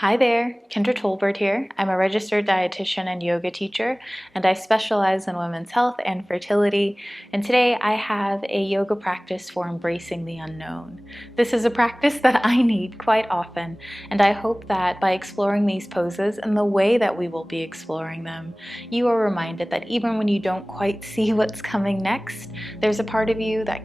Hi there, Kendra Tolbert here. I'm a registered dietitian and yoga teacher, and I specialize in women's health and fertility. And today I have a yoga practice for embracing the unknown. This is a practice that I need quite often, and I hope that by exploring these poses and the way that we will be exploring them, you are reminded that even when you don't quite see what's coming next, there's a part of you that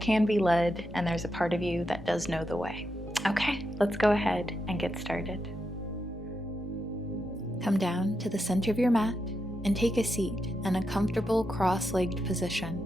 can be led, and there's a part of you that does know the way. Okay, let's go ahead and get started. Come down to the center of your mat and take a seat in a comfortable cross-legged position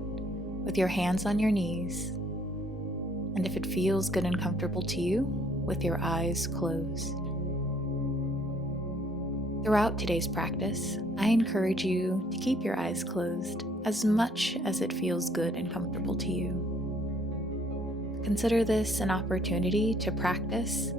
with your hands on your knees. And if it feels good and comfortable to you, with your eyes closed. Throughout today's practice, I encourage you to keep your eyes closed as much as it feels good and comfortable to you. Consider this an opportunity to practice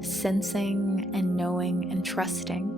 sensing and knowing and trusting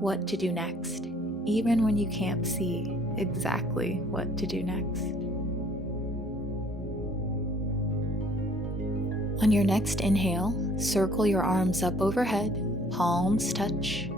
what to do next, even when you can't see exactly what to do next. On your next inhale, circle your arms up overhead, palms touch.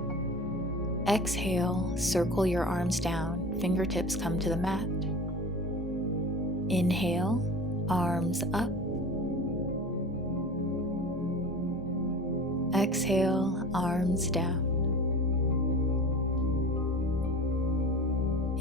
Exhale, circle your arms down, fingertips come to the mat. Inhale, arms up. Exhale, arms down.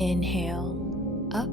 Inhale, up.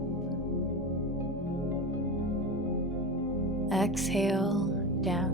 Exhale, down.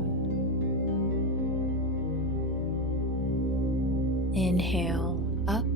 Inhale, up.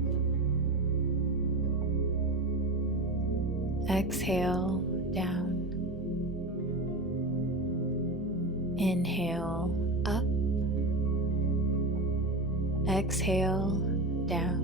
Exhale, down. Inhale, up. Exhale, down.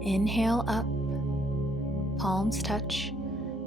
Inhale up, palms touch.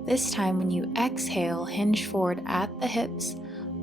This time when you exhale, hinge forward at the hips,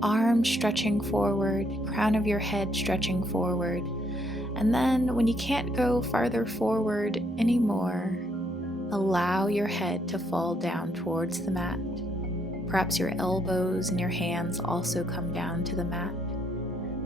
arms stretching forward, crown of your head stretching forward. And then when you can't go farther forward anymore, allow your head to fall down towards the mat. Perhaps your elbows and your hands also come down to the mat.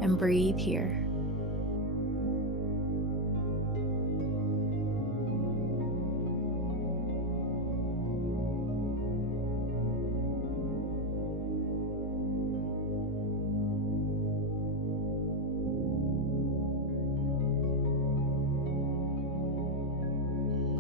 And breathe here.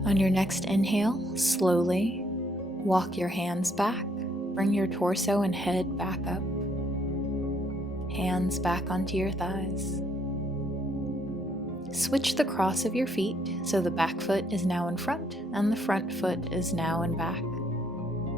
On your next inhale, slowly walk your hands back, bring your torso and head back up, hands back onto your thighs. Switch the cross of your feet so the back foot is now in front and the front foot is now in back.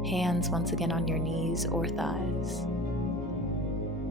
Hands once again on your knees or thighs.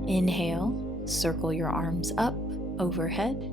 Inhale, circle your arms up, overhead.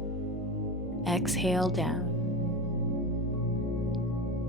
Exhale, down.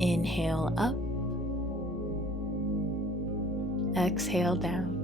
Inhale up, exhale down.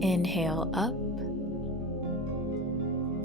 Inhale up,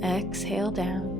exhale down.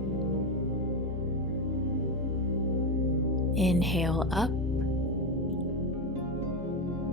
Inhale up,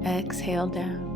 exhale down.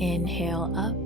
Inhale up,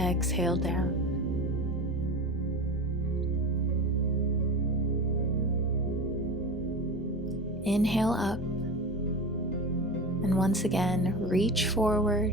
exhale down. Inhale up, and once again, reach forward,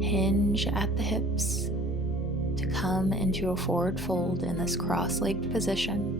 hinge at the hips to come into a forward fold in this cross-legged position.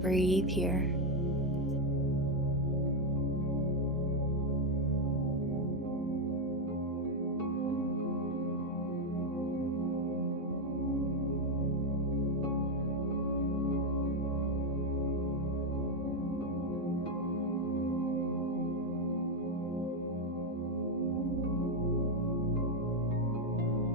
Breathe here.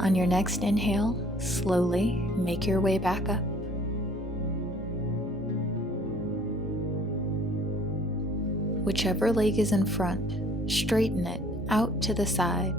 On your next inhale, slowly make your way back up. Whichever leg is in front, straighten it out to the side.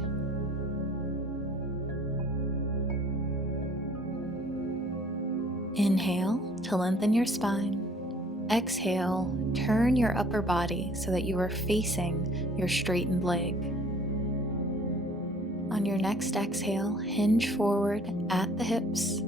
Inhale to lengthen your spine. Exhale, turn your upper body so that you are facing your straightened leg. On your next exhale, hinge forward at the hips,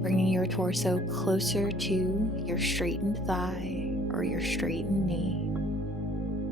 bringing your torso closer to your straightened thigh or your straightened knee.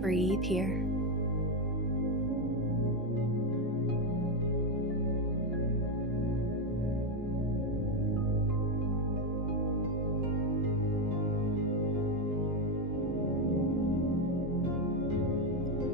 Breathe here.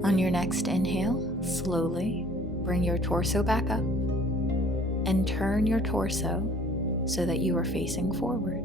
On your next inhale, slowly bring your torso back up and turn your torso so that you are facing forward.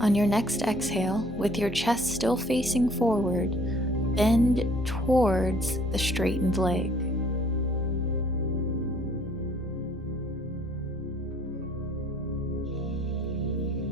On your next exhale, with your chest still facing forward, bend towards the straightened leg.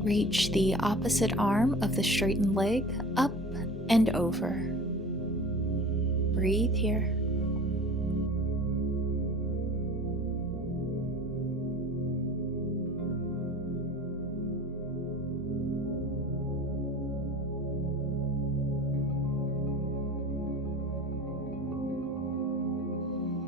Reach the opposite arm of the straightened leg up and over. Breathe here.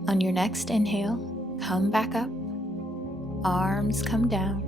On your next inhale, come back up, arms come down.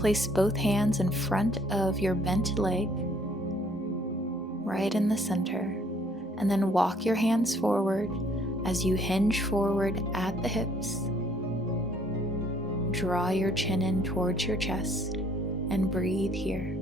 Place both hands in front of your bent leg, right in the center, and then walk your hands forward as you hinge forward at the hips. Draw your chin in towards your chest and breathe here.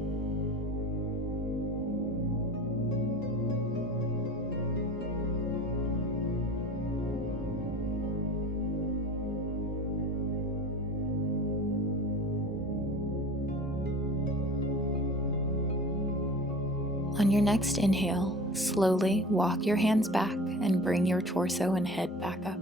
On your next inhale, slowly walk your hands back and bring your torso and head back up.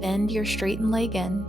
Bend your straightened leg in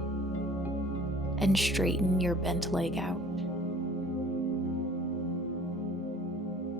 and straighten your bent leg out.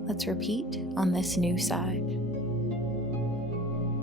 Let's repeat on this new side.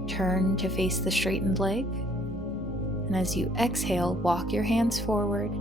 Turn to face the straightened leg, and as you exhale, walk your hands forward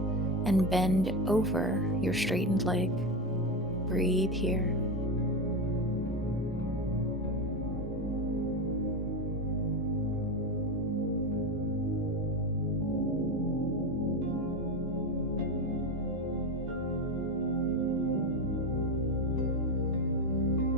and bend over your straightened leg. Breathe here.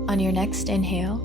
On your next inhale,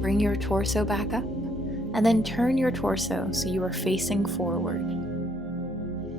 bring your torso back up and then turn your torso so you are facing forward.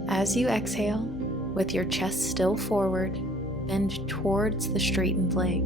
As you exhale, with your chest still forward, bend towards the straightened leg.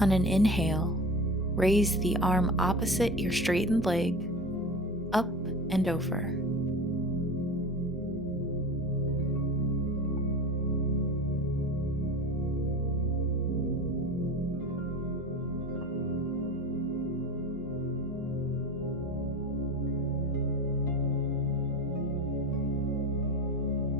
On an inhale, raise the arm opposite your straightened leg, up and over.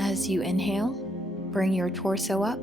As you inhale, bring your torso up,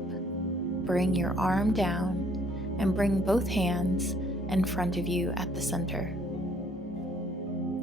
bring your arm down, and bring both hands in front of you at the center.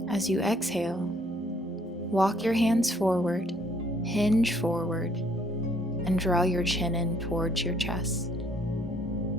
As you exhale, walk your hands forward, hinge forward, and draw your chin in towards your chest.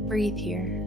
Breathe here.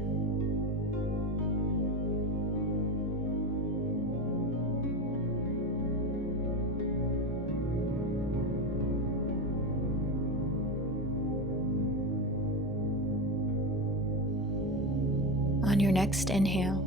On your next inhale,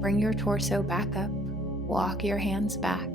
bring your torso back up, walk your hands back,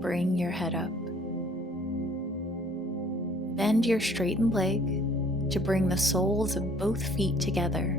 bring your head up. Bend your straightened leg to bring the soles of both feet together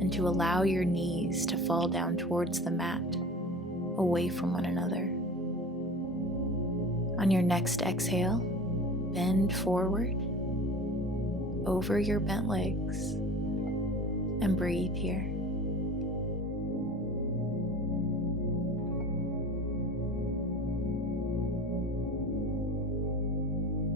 and to allow your knees to fall down towards the mat, away from one another. On your next exhale, bend forward over your bent legs and breathe here.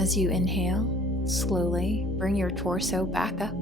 As you inhale, slowly bring your torso back up.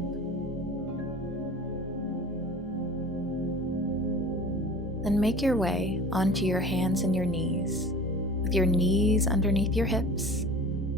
Then make your way onto your hands and your knees, with your knees underneath your hips,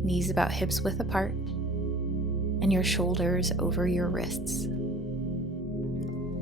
knees about hips width apart, and your shoulders over your wrists.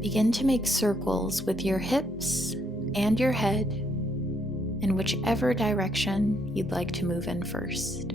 Begin to make circles with your hips and your head in whichever direction you'd like to move in first.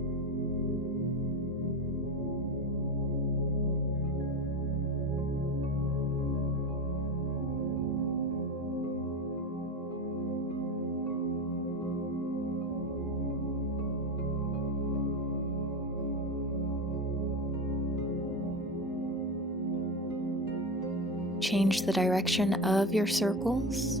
Change the direction of your circles.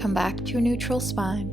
Come back to a neutral spine.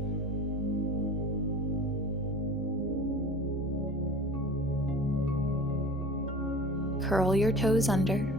Curl your toes under.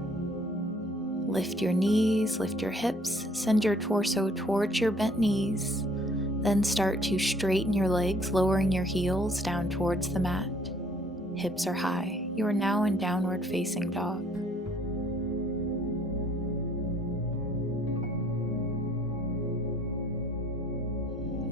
Lift your knees, lift your hips, send your torso towards your bent knees, then start to straighten your legs, lowering your heels down towards the mat. Hips are high. You are now in downward facing dog.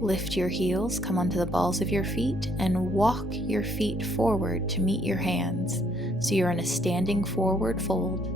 Lift your heels, come onto the balls of your feet, and walk your feet forward to meet your hands, so you're in a standing forward fold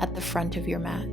at the front of your mat.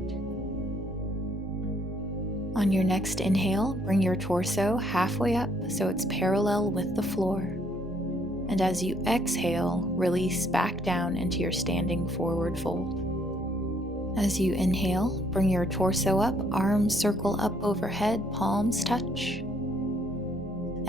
On your next inhale, bring your torso halfway up so it's parallel with the floor. And as you exhale, release back down into your standing forward fold. As you inhale, bring your torso up, arms circle up overhead, palms touch.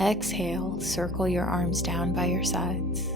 Exhale, circle your arms down by your sides.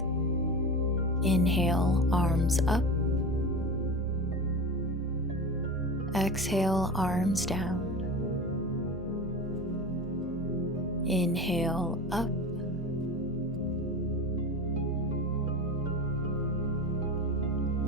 Inhale, arms up. Exhale, arms down. Inhale, up.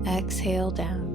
Exhale, down.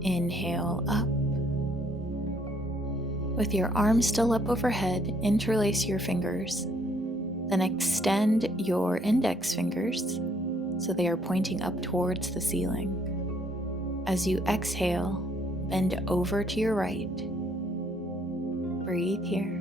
Inhale, up. With your arms still up overhead, interlace your fingers. Then extend your index fingers so they are pointing up towards the ceiling. As you exhale, bend over to your right. Breathe here.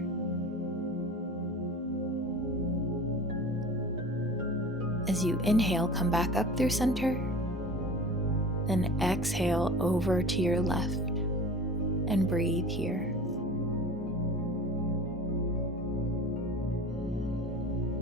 As you inhale, come back up through center. Then exhale over to your left and breathe here.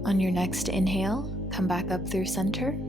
On your next inhale, come back up through center.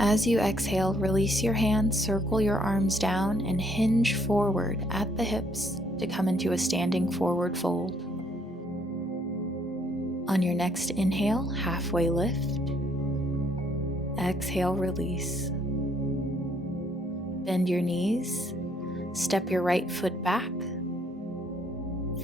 As you exhale, release your hands, circle your arms down, and hinge forward at the hips to come into a standing forward fold. On your next inhale, halfway lift. Exhale, release. Bend your knees, step your right foot back.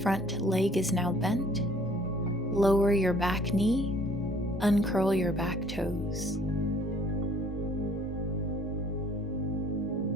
Front leg is now bent. Lower your back knee, uncurl your back toes.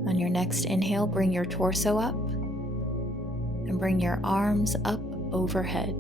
On your next inhale, bring your torso up and bring your arms up overhead.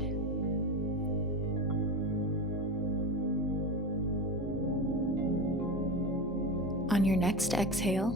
On your next exhale,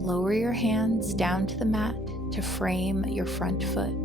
lower your hands down to the mat to frame your front foot.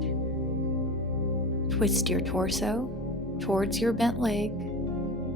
Twist your torso towards your bent leg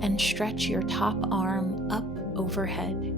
and stretch your top arm up overhead.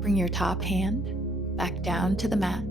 Bring your top hand back down to the mat.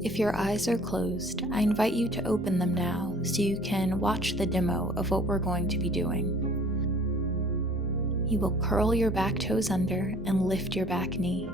If your eyes are closed, I invite you to open them now so you can watch the demo of what we're going to be doing. You will curl your back toes under and lift your back knee.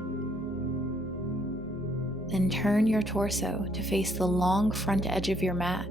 Then turn your torso to face the long front edge of your mat.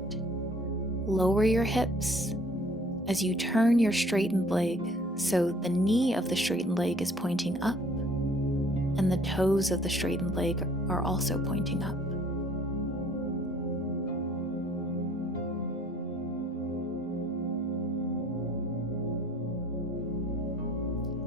Lower your hips as you turn your straightened leg so the knee of the straightened leg is pointing up, and the toes of the straightened leg are also pointing up.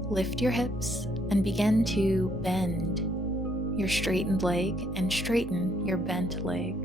Lift your hips and begin to bend your straightened leg and straighten your bent leg.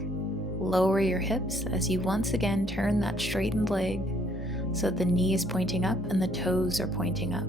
Lower your hips as you once again turn that straightened leg so the knee is pointing up and the toes are pointing up.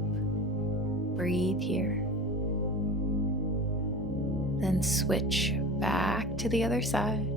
Breathe here. Then switch back to the other side.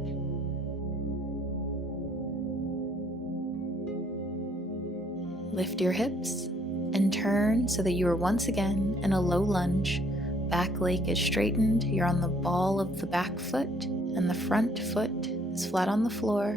Lift your hips and turn so that you are once again in a low lunge. Back leg is straightened, you're on the ball of the back foot, and the front foot is flat on the floor,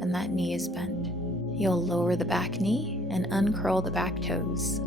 and that knee is bent. You'll lower the back knee and uncurl the back toes.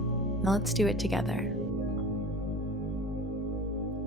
Now let's do it together.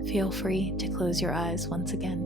Feel free to close your eyes once again.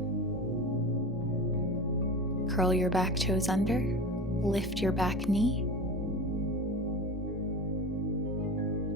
Curl your back toes under, lift your back knee,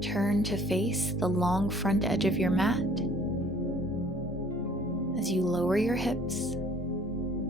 turn to face the long front edge of your mat as you lower your hips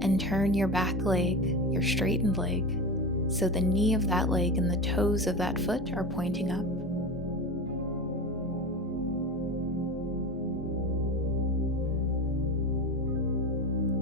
and turn your back leg, your straightened leg, so the knee of that leg and the toes of that foot are pointing up.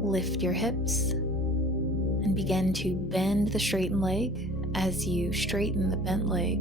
Lift your hips and begin to bend the straightened leg as you straighten the bent leg,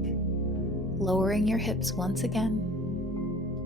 lowering your hips once again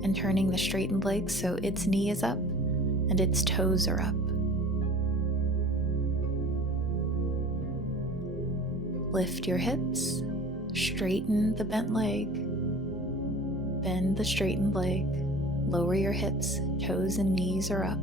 and turning the straightened leg so its knee is up and its toes are up. Lift your hips, straighten the bent leg, bend the straightened leg, lower your hips, toes and knees are up.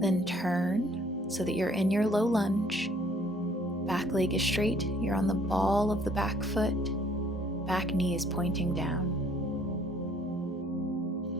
Then turn so that you're in your low lunge. Back leg is straight, you're on the ball of the back foot, back knee is pointing down.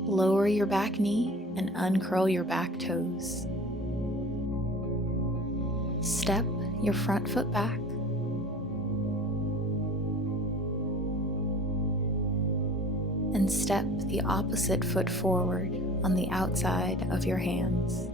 Lower your back knee and uncurl your back toes. Step your front foot back. And step the opposite foot forward on the outside of your hands.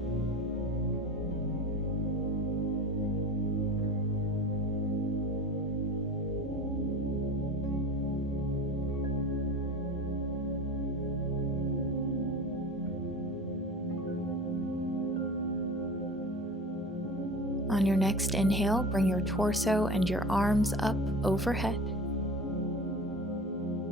On your next inhale, bring your torso and your arms up overhead.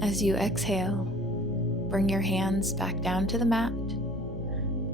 As you exhale, bring your hands back down to the mat.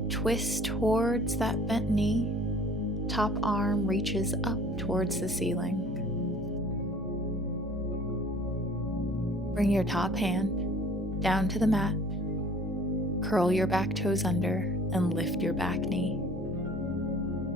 Twist towards that bent knee. Top arm reaches up towards the ceiling. Bring your top hand down to the mat. Curl your back toes under and lift your back knee.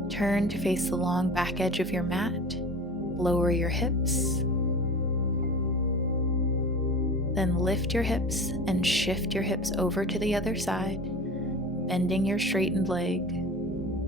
Turn to face the long back edge of your mat. Lower your hips. Then lift your hips and shift your hips over to the other side, bending your straightened leg,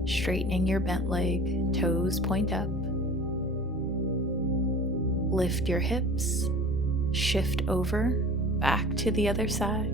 straightening your bent leg, toes point up. Lift your hips, shift over, back to the other side.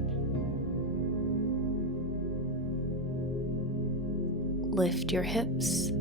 Lift your hips,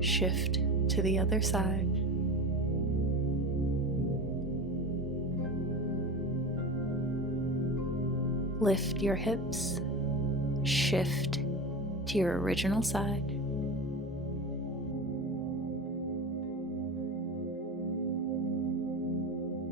shift to the other side. Lift your hips, shift to your original side.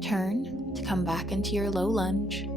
Turn to come back into your low lunge.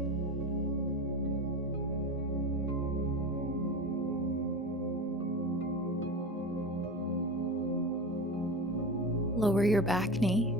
Lower your back knee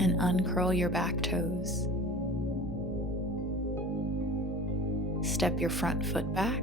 and uncurl your back toes. Step your front foot back.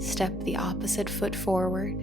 Step the opposite foot forward.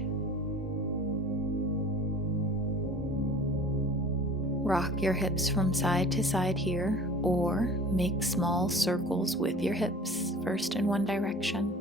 Rock your hips from side to side here, or make small circles with your hips, first in one direction,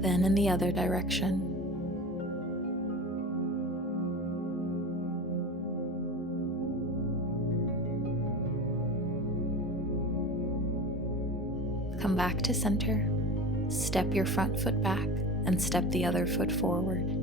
then in the other direction. Come back to center, step your front foot back, and step the other foot forward.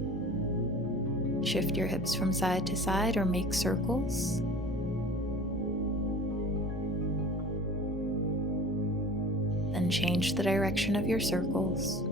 Shift your hips from side to side or make circles. Then change the direction of your circles.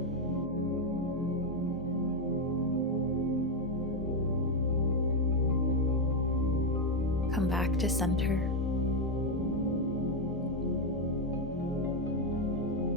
Come back to center.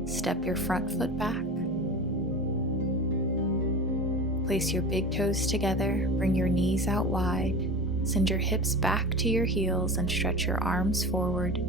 Step your front foot back. Place your big toes together, bring your knees out wide, send your hips back to your heels and stretch your arms forward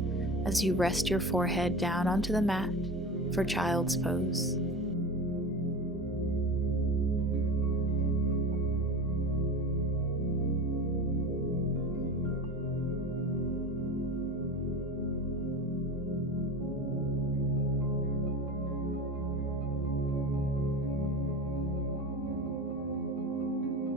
as you rest your forehead down onto the mat for child's pose.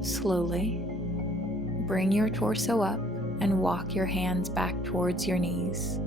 Slowly, bring your torso up and walk your hands back towards your knees.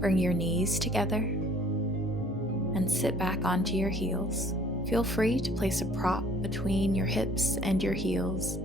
Bring your knees together and sit back onto your heels. Feel free to place a prop between your hips and your heels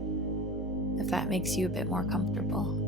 if that makes you a bit more comfortable.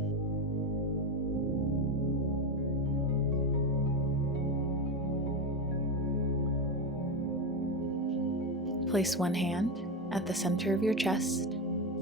Place one hand at the center of your chest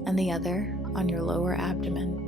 and the other on your lower abdomen.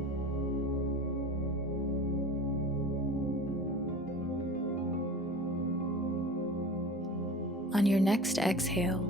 On your next exhale,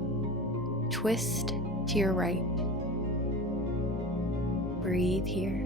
twist to your right. Breathe here.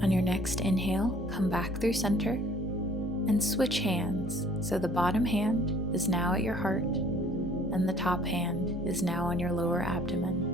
On your next inhale, come back through center and switch hands so the bottom hand is now at your heart and the top hand is now on your lower abdomen.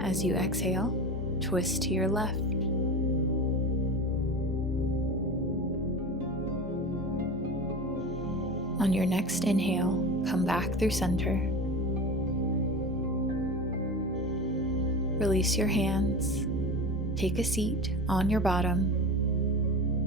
As you exhale, twist to your left. On your next inhale, come back through center. Release your hands. Take a seat on your bottom.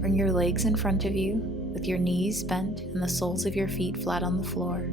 Bring your legs in front of you with your knees bent and the soles of your feet flat on the floor.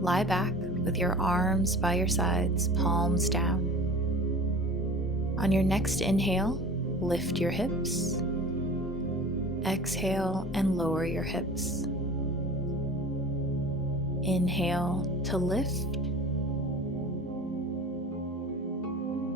Lie back with your arms by your sides, palms down. On your next inhale, lift your hips. Exhale and lower your hips. Inhale to lift.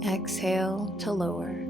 Exhale to lower.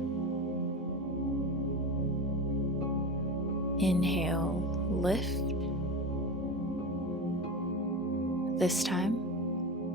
Inhale, lift. This time,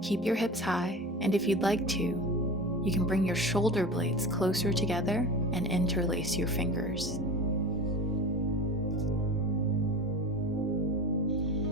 keep your hips high, and if you'd like to, you can bring your shoulder blades closer together and interlace your fingers.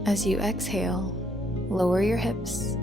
As you exhale, lower your hips.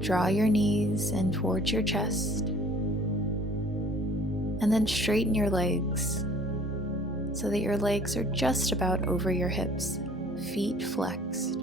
Draw your knees in towards your chest. And then straighten your legs so that your legs are just about over your hips, feet flexed.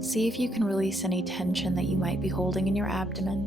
See if you can release any tension that you might be holding in your abdomen.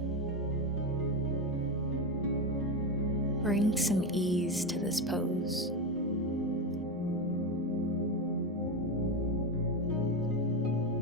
Bring some ease to this pose.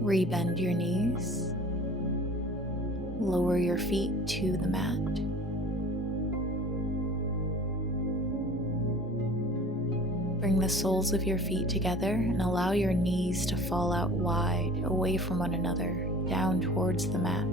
Rebend your knees. Lower your feet to the mat. Bring the soles of your feet together and allow your knees to fall out wide, away from one another, down towards the mat.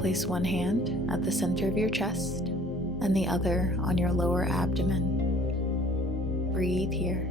Place one hand at the center of your chest and the other on your lower abdomen. Breathe here.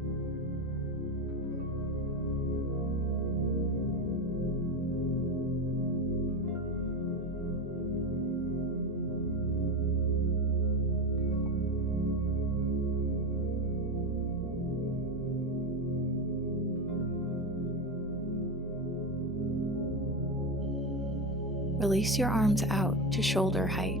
Release your arms out to shoulder height,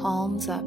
palms up.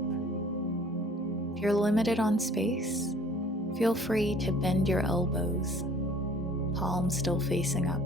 If you're limited on space, feel free to bend your elbows, palms still facing up.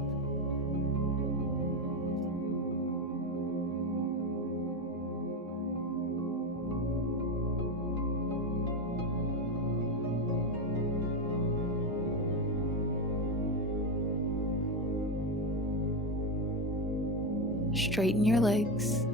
Straighten your legs.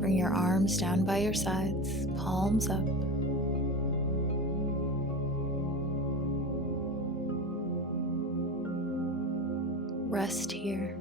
Bring your arms down by your sides, palms up. Rest here.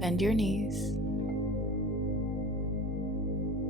Bend your knees,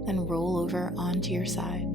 then roll over onto your side.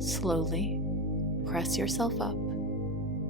Slowly press yourself up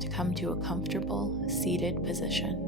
to come to a comfortable seated position.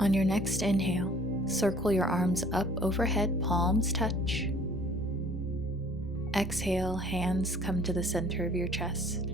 On your next inhale, circle your arms up overhead, palms touch. Exhale, hands come to the center of your chest.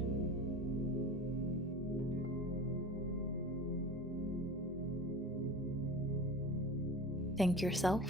Thank yourself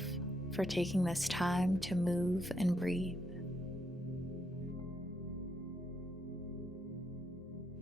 for taking this time to move and breathe.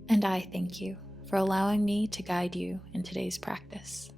And I thank you for allowing me to guide you in today's practice.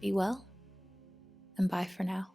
Be well, and bye for now.